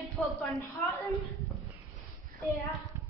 det er på Bornholm. Det er...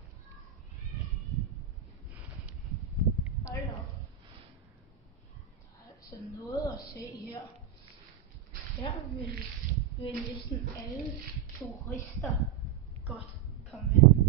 Hold da op. Der er altså noget at se her. Her vil næsten alle turister godt komme ind.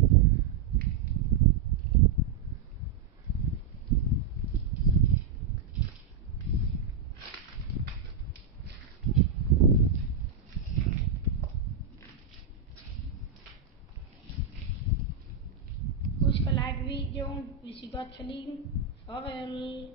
Husk at like videoen, hvis I godt kan lide den. Farvel.